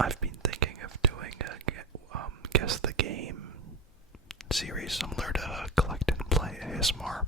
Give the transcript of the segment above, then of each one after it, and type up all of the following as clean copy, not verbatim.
I've been thinking of doing a guess the game series similar to Collect and Play ASMR,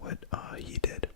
what he did.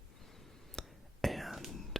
And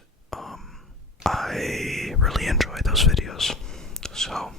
I really enjoy those videos. So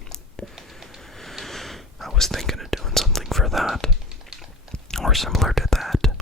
I was thinking of doing something for that, or similar to that.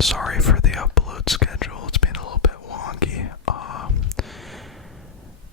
Sorry for the upload schedule, it's been a little bit wonky.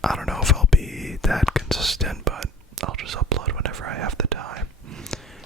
I don't know if I'll be that consistent, but I'll just upload whenever I have the time.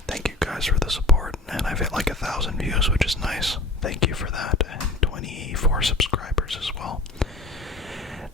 Thank you guys for the support, and I've hit like 1,000 views, which is nice. Thank you for that, and 24 subscribers as well.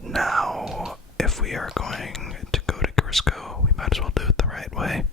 Now, if we are going to go to Grizzco, we might as well do it the right way.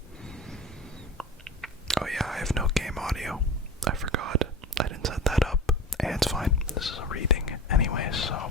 Oh yeah, I have no game audio. I forgot. I didn't set that up. And it's fine. This is a reading anyway, so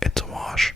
it's a wash.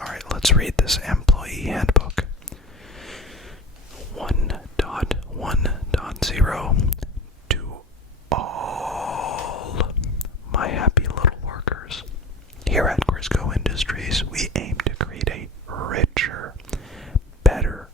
Alright, let's read this employee handbook. 1.1.0 To all my happy little workers. Here at Grizzco Industries, we aim to create a richer, better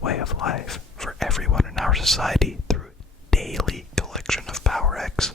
way of life for everyone in our society through daily collection of PowerX.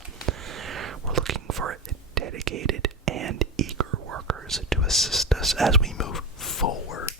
We're looking for dedicated and eager workers to assist us as we move forward,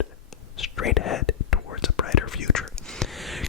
straight ahead towards a brighter future.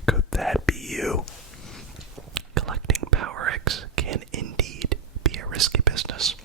Could that be you? Collecting PowerX can indeed be a risky business,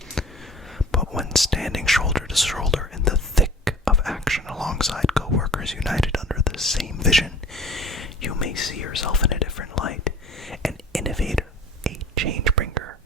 but when standing shoulder to shoulder in the thick of action alongside co-workers united under the same vision, you may see yourself in a different light, an innovator, a change bringer,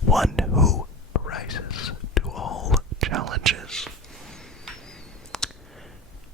one who rises to all challenges.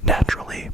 Naturally,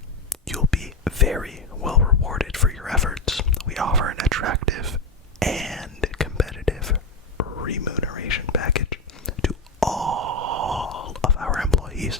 you'll be very well rewarded for your efforts. We offer an attractive and competitive remuneration package to all of our employees.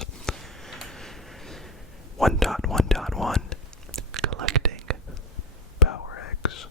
1.1.1 Collecting PowerX.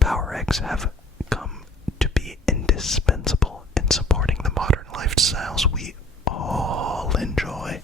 PowerX have come to be indispensable in supporting the modern lifestyles we all enjoy.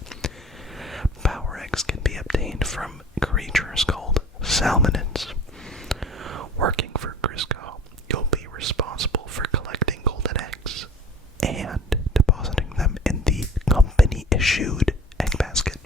PowerX can be obtained from creatures called Salmonids. Working for Grizzco, you'll be responsible for collecting golden eggs and depositing them in the company-issued egg basket.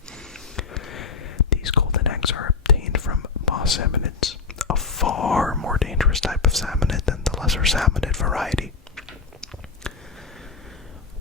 These golden eggs are obtained from boss salmonids, a far more dangerous type of salmonid than the lesser salmonid variety.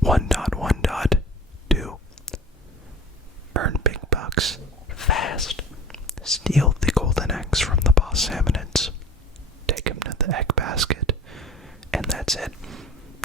1.1.2 Earn big bucks fast. Steal the golden eggs from the boss salmonids. Take them to the egg basket. And that's it.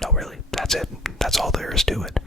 No, really, that's it. That's all there is to it.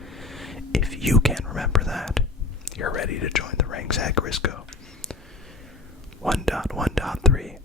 If you can remember that, you're ready to join the ranks at Grizzco. 1.1.3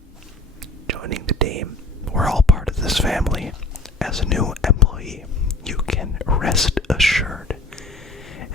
Joining the team. We're all part of this family. As a new employee, you can rest assured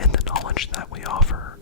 in the knowledge that we offer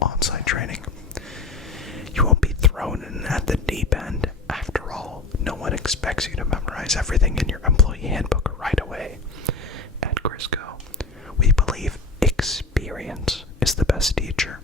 on-site training. You won't be thrown in at the deep end. After all, no one expects you to memorize everything in your employee handbook right away. At Grizzco, we believe experience is the best teacher.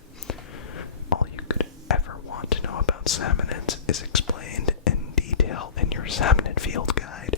All you could ever want to know about salmonids is explained in detail in your Salmonid Field Guide.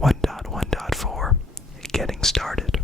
1.1.4 Getting started.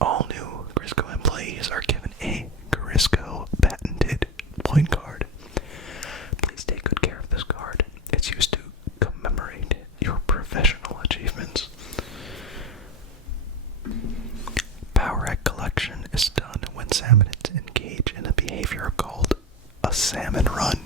All new Grizzco employees are given a Grizzco patented point card. Please take good care of this card. It's used to commemorate your professional achievements. PowerX collection is done when salmonids engage in a behavior called a salmon run.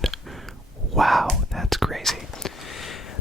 Wow, that's crazy.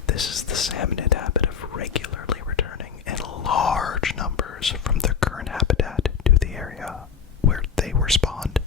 This is the salmonid habit of regularly returning in large numbers from their current habitat to the area where they were spawned.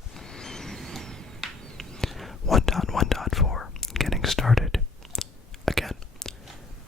1.1.4 Getting started. Again,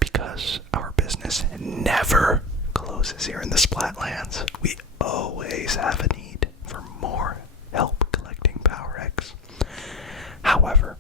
because our business never closes here in the Splatlands, we always have a need for more help collecting PowerX. However,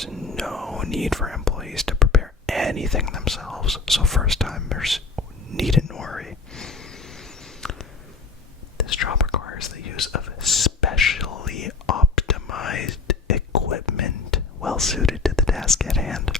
There's no need for employees to prepare anything themselves, so first-timers needn't worry. This job requires the use of specially optimized equipment well suited to the task at hand.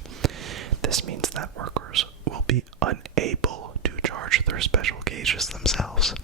This means that workers will be unable to charge their special gauges themselves.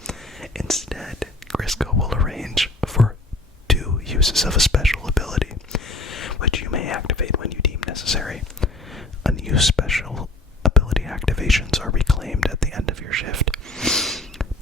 Instead, Grizzco will arrange for 2 uses of a special ability, which you may activate when you deem necessary. Unused special ability activations are reclaimed at the end of your shift,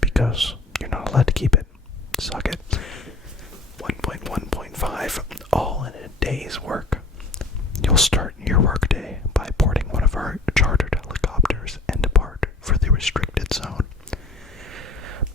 because you're not allowed to keep it. Suck it. 1.1.5, all in a day's work. You'll start your workday by boarding one of our chartered helicopters and depart for the restricted zone.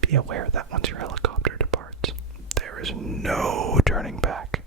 Be aware that once your helicopter departs, there is no turning back.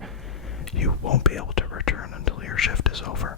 You won't be able to return until your shift is over.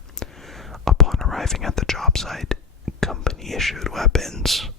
Upon arriving at the job site, company-issued weapons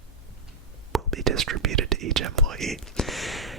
will be distributed to each employee.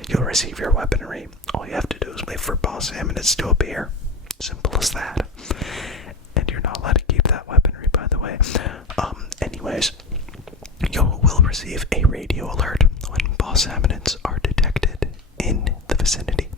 You'll receive your weaponry. All you have to do is wait for Boss Salmonid to appear. Simple as that. And you're not allowed to keep that weaponry, by the way. Anyways, you will receive a radio alert when Boss Salmonids are detected in the vicinity.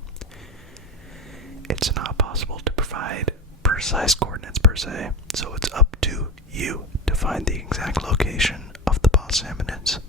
It's not possible to provide precise coordinates per se, so it's up to you to find the exact location of the Boss Salmonids.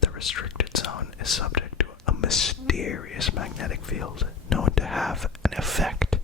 The restricted zone is subject to a mysterious magnetic field known to have an effect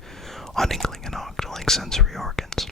on inkling and octoling sensory organs.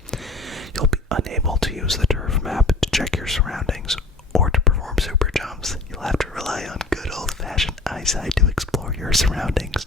You'll be unable to use the turf map to check your surroundings or to perform super jumps. You'll have to rely on good old-fashioned eyesight to explore your surroundings.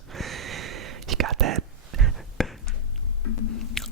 You got that?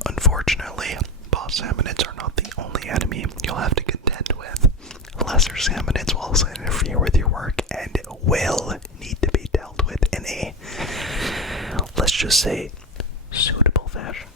Unfortunately, Boss Salmonids are not the only enemy you'll have to contend with. Lesser Salmonids will also interfere with your work and will need to be dealt with in a, let's just say, suitable fashion.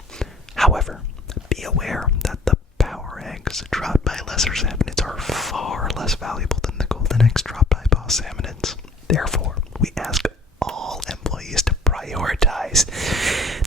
However, be aware that the power eggs dropped by lesser Salmonids are far less valuable than the golden eggs dropped by Boss Salmonids. Therefore, we ask all employees to prioritize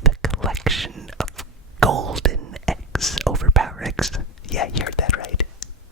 the collection of golden eggs over power eggs. Yeah, you heard that right.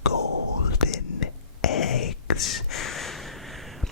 Golden eggs.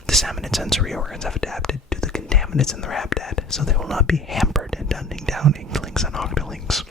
The Salmonid sensory organs have adapted to the contaminants in their habitat, so they will not be hampered in hunting down inklings and octolings.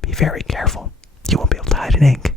Be very careful. You won't be able to hide an egg.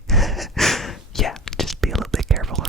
Yeah, just be a little bit careful.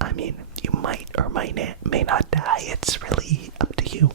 I mean, you might or may not die. It's really up to you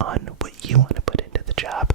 on what you want to put into the job.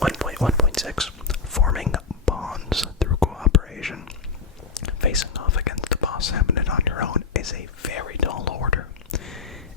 1.1.6, forming bonds through cooperation. Facing off against the Boss Salmonid on your own is a very tall order.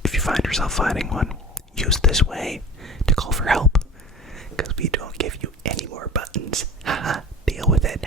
If you find yourself fighting one, use this way to call for help, because we don't give you any more buttons. Haha, deal with it.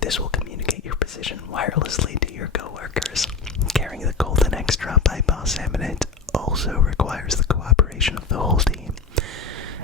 This will communicate your position wirelessly to your coworkers. Carrying the golden eggs dropped by Boss Salmonid also requires the cooperation of the whole team,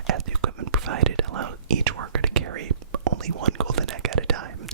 as the equipment provided allows each worker to carry only one golden egg at a time.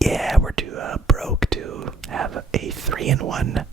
Yeah, we're too broke to have a 3-in-1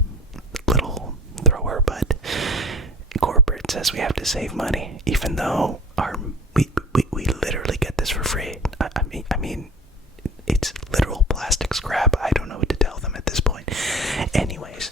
little thrower, but corporate says we have to save money, even though we literally get this for free. I mean, it's literal plastic scrap. I don't know what to tell them at this point. Anyways,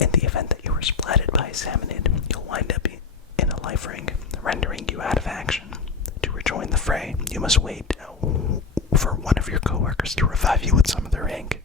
in the event that you were splatted by a salmonid, you'll wind up in a life ring, rendering you out of action. To rejoin the fray, you must wait for one of your coworkers to revive you with some of their ink.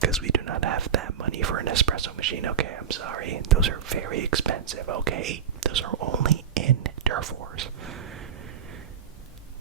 Because we do not have that money for an espresso machine. Okay, I'm sorry. Those are very expensive, okay? Those are only in turf wars.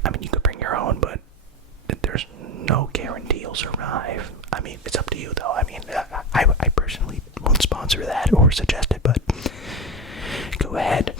I mean, you could bring your own, but there's no guarantee you'll survive. I mean, it's up to you, though. I mean, I personally won't sponsor that or suggest it, but go ahead.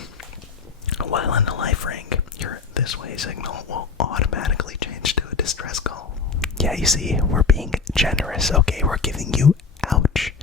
While in the life ring, your this way signal will automatically change to a distress call. Yeah, you see, we're being generous, okay? We're giving you ouch.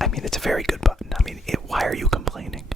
I mean, it's a very good button. I mean, why are you complaining?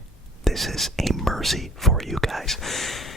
This is a mercy for you guys.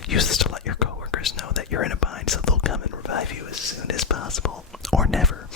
Use this to let your coworkers know that you're in a bind, so they'll come and revive you as soon as possible, or never.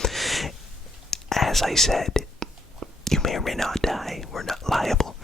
As I said, you may or may not die. We're not liable.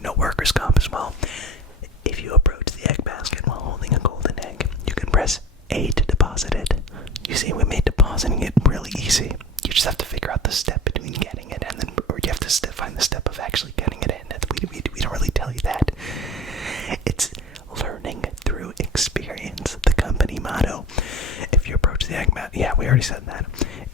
No workers' comp as well. If you approach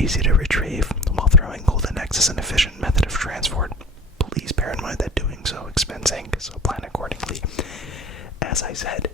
easy to retrieve, while throwing golden eggs is an efficient method of transport. Please bear in mind that doing so expends ink, so plan accordingly. As I said,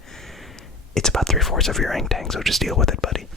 it's about 3/4 of your ink tank, so just deal with it, buddy.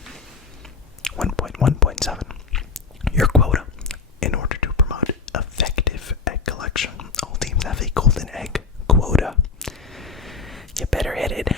1.1.7. Your quota. In order to promote effective egg collection, all teams have a golden egg quota. You better hit it.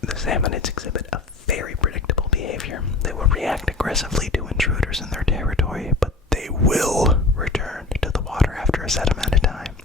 The Salmonids exhibit a very predictable behavior. They will react aggressively to intruders in their territory, but they will return to the water after a set amount of time.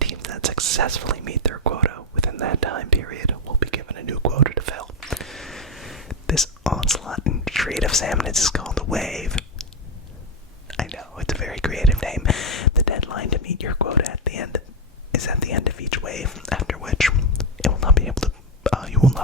Teams that successfully meet their quota within that time period will be given a new quota to fill. This onslaught and retreat of Salmonids is called the wave. I know, it's a very creative name. The deadline to meet your quota is at the end of each wave, after which you will not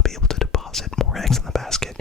be able to deposit more eggs in the basket.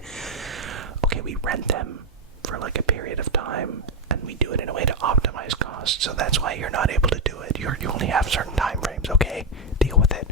Okay, we rent them for like a period of time, and we do it in a way to optimize costs, so that's why you're not able to do it. You only have certain time frames, okay? Deal with it.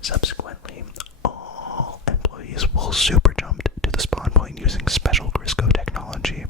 Subsequently, all employees will super jump to the spawn point using special Grizzco technology,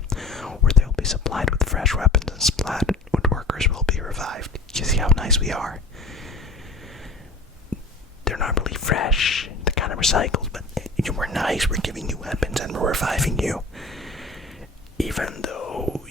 where they'll be supplied with fresh weapons and Splatoon workers will be revived. You see how nice we are? They're not really fresh, they're kind of recycled, but we're nice, we're giving you weapons and we're reviving you. Even though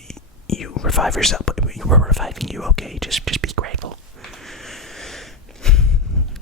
you revive yourself, but we're reviving you, okay? Just be grateful.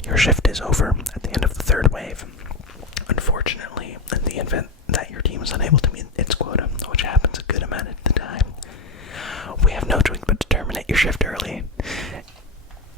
Your shift is over at the end of the third wave. Unfortunately, in the event that your team is unable to meet its quota, which happens a good amount of the time, we have no choice but to terminate your shift early.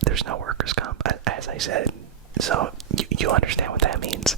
There's no workers' comp, as I said, so you understand what that means.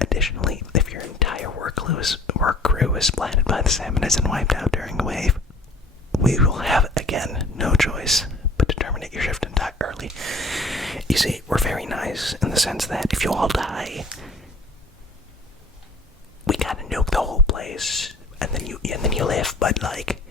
Additionally, if your entire work crew is splatted by the Salmonids and wiped out during a wave, we will have, again, no choice but to terminate your shift early. You see, we're very nice in the sense that if you all die, we kind of nuke the whole place, and then you live, but like,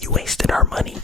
you wasted our money,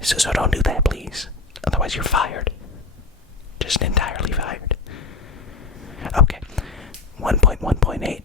so don't do that, please. Otherwise you're fired. Just entirely fired. Okay, 1.1.8,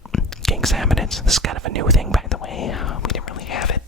King Salmonids. This is kind of a new thing, by the way. We didn't really have it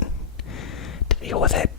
to deal with it,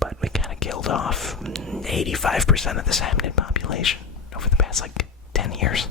but we kind of killed off 85% of the Salmonid population over the past, 10 years.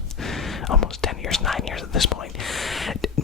Almost 10 years, 9 years at this point.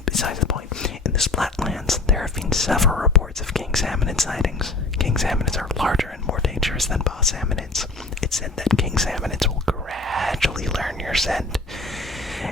Besides the point, in the Splatlands, there have been several reports of King Salmonid sightings. King Salmonids are larger and more dangerous than boss Salmonids. It's said that King Salmonids will gradually learn your scent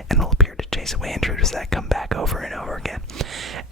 and will appear to chase away intruders that come back over and over again.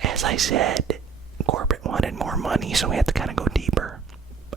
As I said, corporate wanted more money, so we had to kind of go deeper.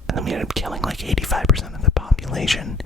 And then we ended up killing 85% of the population.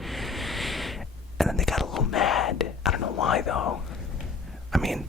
And then they got a little mad. I don't know why, though. I mean,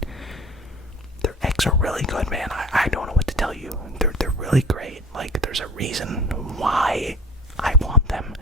their eggs are really good, man. I don't know what to tell you. They're really great. There's a reason why I want them.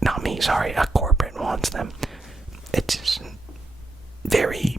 Not me, sorry. A corporate wants them. It's just very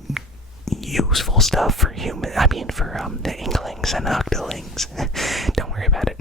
useful stuff for the inklings and octolings. Don't worry about it.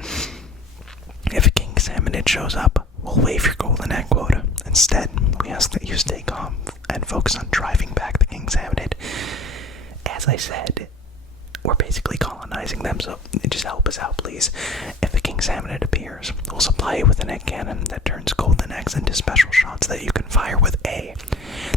If a King Salmonid shows up, we'll waive your golden egg quota. Instead, we ask that you stay calm and focus on driving back the King Salmonid. As I said, we're basically colonizing them, so just help us out, please. If a King Salmonid appears, we'll supply you with an egg cannon that turns golden eggs into special shots that you can fire with A.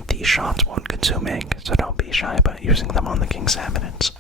These shots won't consume ink, so don't be shy about using them on the King Salmonids.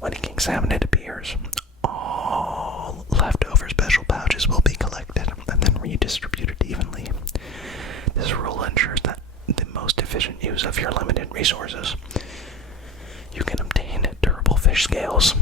When a King Salmonid appears, all leftover special pouches will be collected and then redistributed evenly. This rule ensures that the most efficient use of your limited resources. You can obtain durable fish scales.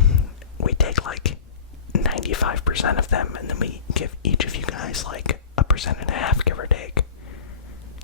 We take 95% of them, and then we give each of you guys 1.5%, give or take.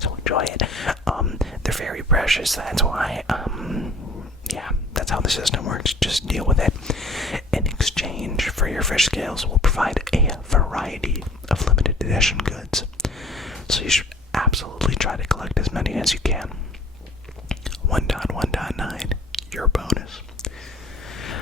So enjoy it. They're very precious, that's why, that's how the system works. Just deal with it. In exchange for your fish scales, we'll provide a variety of limited edition goods. So you should absolutely try to collect as many as you can. 1.1.9, your bonus.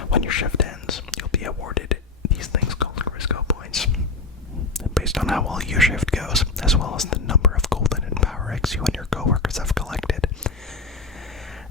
When your shift ends, you'll be awarded these things called Grizzco points, based on how well your shift goes, as well as the number of golden and power eggs you and your coworkers have collected.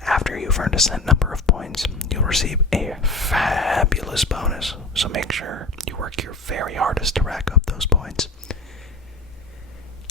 After you've earned a set number of points, you'll receive a fabulous bonus, so make sure you work your very hardest to rack up those points.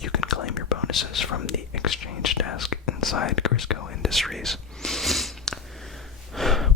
You can claim your bonuses from the exchange desk inside Grizzco Industries.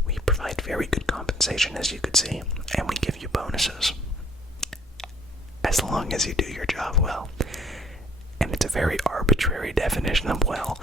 We provide very good compensation, as you could see, and we give you bonuses as long as you do your job well. And it's a very arbitrary definition of well.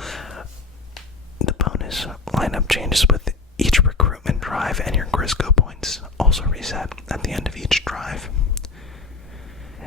The bonus lineup changes with each recruitment drive, and your Grizzco points also reset at the end of each drive.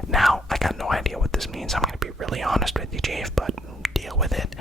Now, I got no idea what this means. I'm going to be really honest with you, Chief, but deal with it.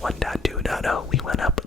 1.2.0, we went up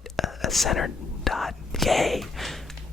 a center dot. Yay!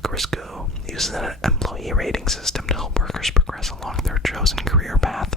Grizzco uses an employee rating system to help workers progress along their chosen career path.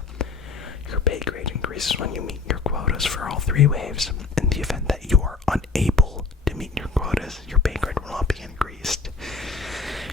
Your pay grade increases when you meet your quotas for all 3 waves. In the event that you are unable to meet your quotas, your pay grade will not be increased.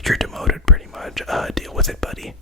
You're demoted, pretty much. Deal with it, buddy.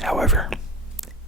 However,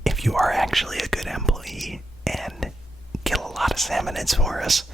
if you are actually a good employee and kill a lot of salmonids for us,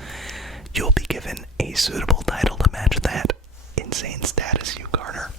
you'll be given a suitable title to match that insane status you garner.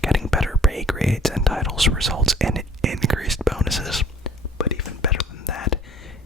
Getting better pay grades and titles results in increased bonuses, but even better than that,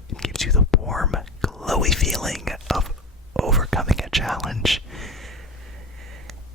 it gives you the warm, glowy feeling of overcoming a challenge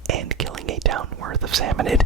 and killing a town worth of salmonid.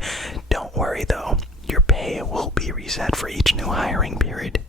Don't worry though, your pay will be reset for each new hiring period,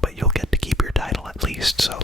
but you'll get to keep your title at least. So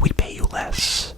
we pay you less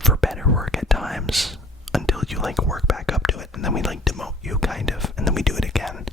for better work at times until you work back up to it, and then we demote you kind of, and then we do it again.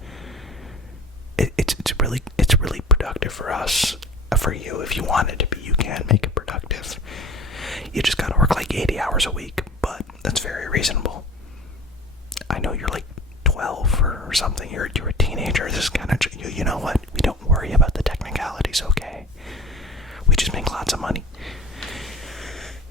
It's really productive for us. For you, if you want it to be, you can make it productive. You just gotta work 80 hours a week, but that's very reasonable. I know you're 12 or something. You're a teenager. This kind of, you know what? We don't worry about the technicalities, okay? We just make lots of money.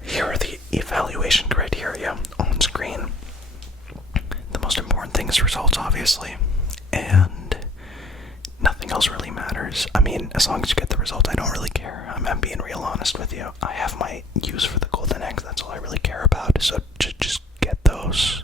Here are the evaluation criteria on screen. The most important thing is results, obviously, and nothing else really matters. I mean, as long as you get the results, I don't really care. I'm being real honest with you. I have my use for the golden eggs. That's all I really care about. So just get those.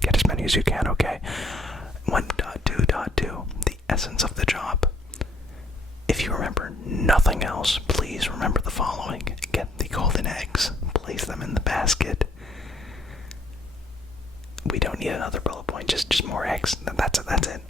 Get as many as you can, okay? 1.2.2, the essence of the job. If you remember nothing else, please remember the following. Get the golden eggs, place them in the basket. We don't need another bullet point, just more eggs. That's it.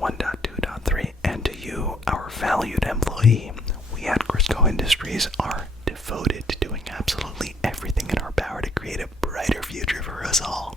1.2.3, and to you, our valued employee, we at Grizzco Industries are devoted to doing absolutely everything in our power to create a brighter future for us all.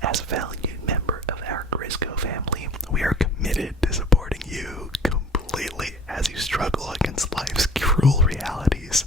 As a valued member of our Grizzco family, we are committed to supporting you completely as you struggle against life's cruel realities.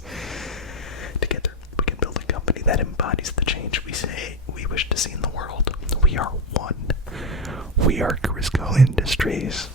Together, we can build a company that embodies the change we say we wish to see in the world. We are one. We are Grizzco Industries.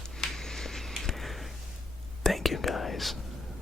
Thank you guys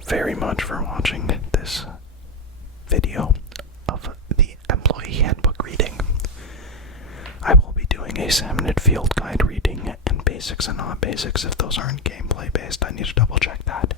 very much for watching this video of the Employee Handbook reading. I will be doing a Salmonid field guide reading and basics and non-basics. If those aren't gameplay based, I need to double check that.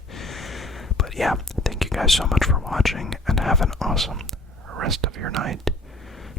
But yeah, thank you guys so much for watching, and have an awesome rest of your night.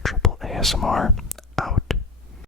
Triple ASMR